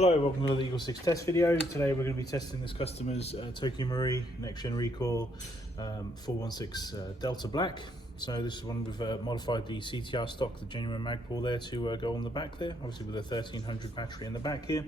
Hello, welcome to the EagleSix test video. Today we're going to be testing this customer's Tokyo Marui Next Gen Recoil 416 Delta Black. So this is one we've modified the CTR stock, the genuine Magpul there, to go on the back there, obviously with a 1300 battery in the back here.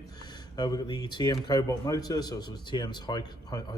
We've got the TM Cobalt motor, so it's TM's high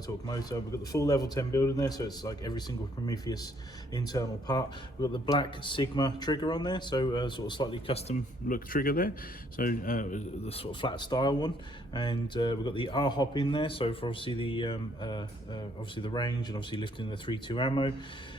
torque motor. We've got the full level 10 build in there, so it's like every single Prometheus internal part. We've got the black Sigma trigger on there, so sort of slightly custom look trigger there, so the sort of flat style one. And we've got the R-hop in there, so for obviously the range and obviously lifting the 3.2 ammo,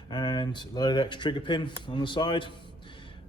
and the laylax trigger pin on the side.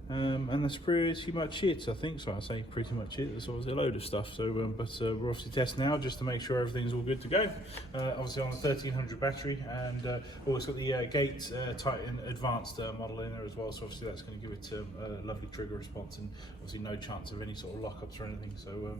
And that's pretty much it, I think. So I say pretty much it. There's obviously a load of stuff. So, we're obviously testing now just to make sure everything's all good to go. Obviously on the 1300 battery, and it's got the Gate Titan Advanced model in there as well. So obviously that's going to give it a lovely trigger response, and obviously no chance of any sort of lockups or anything. So,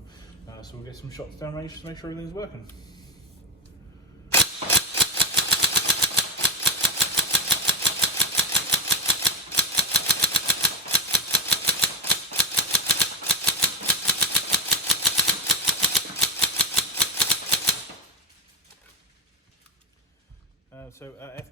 so we'll get some shots down range to make sure everything's working.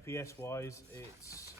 FPS wise, it's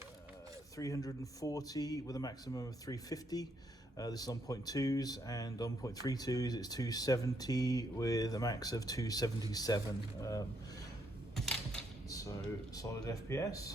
340 with a maximum of 350. This is on 0.2s, and on 0.32s it's 270 with a max of 277. So solid FPS.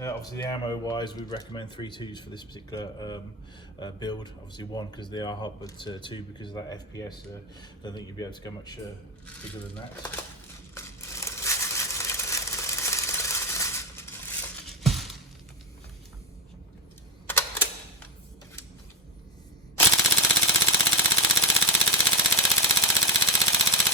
Obviously the ammo wise, we recommend 3.2s for this particular build. Obviously one because they are hot, but two because of that FPS. I don't think you'll be able to go much bigger than that.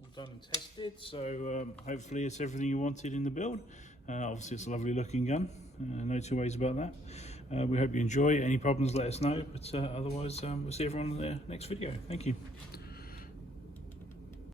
All done and tested, so hopefully it's everything you wanted in the build. Obviously it's a lovely looking gun, no two ways about that. We hope you enjoy. Any problems, let us know, but otherwise we'll see everyone in the next video. Thank you.